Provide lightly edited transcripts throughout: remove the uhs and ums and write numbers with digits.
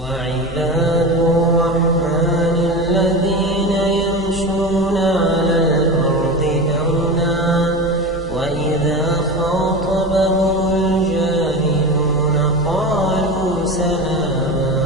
وعباد الرحمن الذين يمشون على الأرض هونا وإذا خاطبهم الجاهلون قالوا سلاما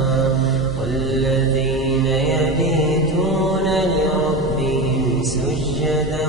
والذين يبيتون لربهم سجدا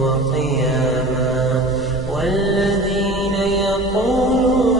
وقياما والذين يقولون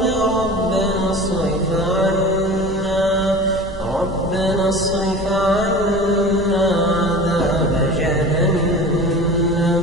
ربنا اصرف عنا عذاب جهنم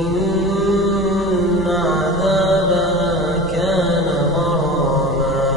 إن عذابها كان غراما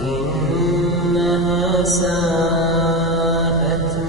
إنها ساءت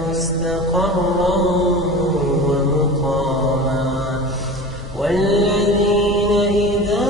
مستقرا ومقاما والذين إذا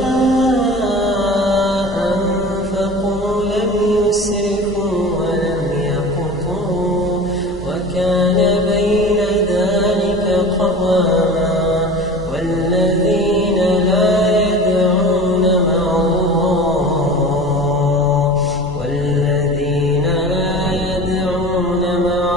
أنفقوا لم يسرفوا ولم يقتروا وكان بين ذلك قواما والذين لا يدعون مع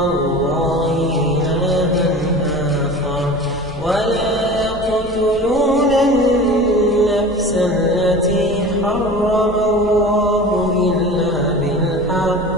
الله إلها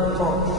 آخر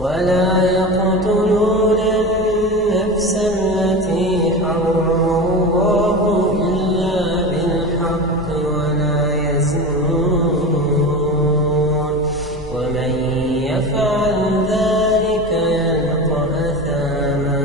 ولا يقتلون النفس التي حرم الله إلا بالحق ولا يزنون ومن يفعل ذلك يلقى أثاما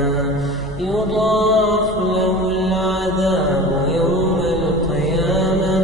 يضاعف له العذاب يوم القيامة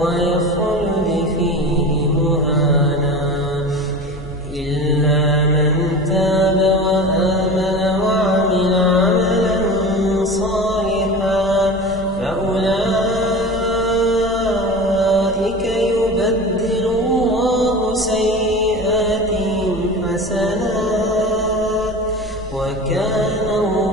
ويخلد فيه مهانا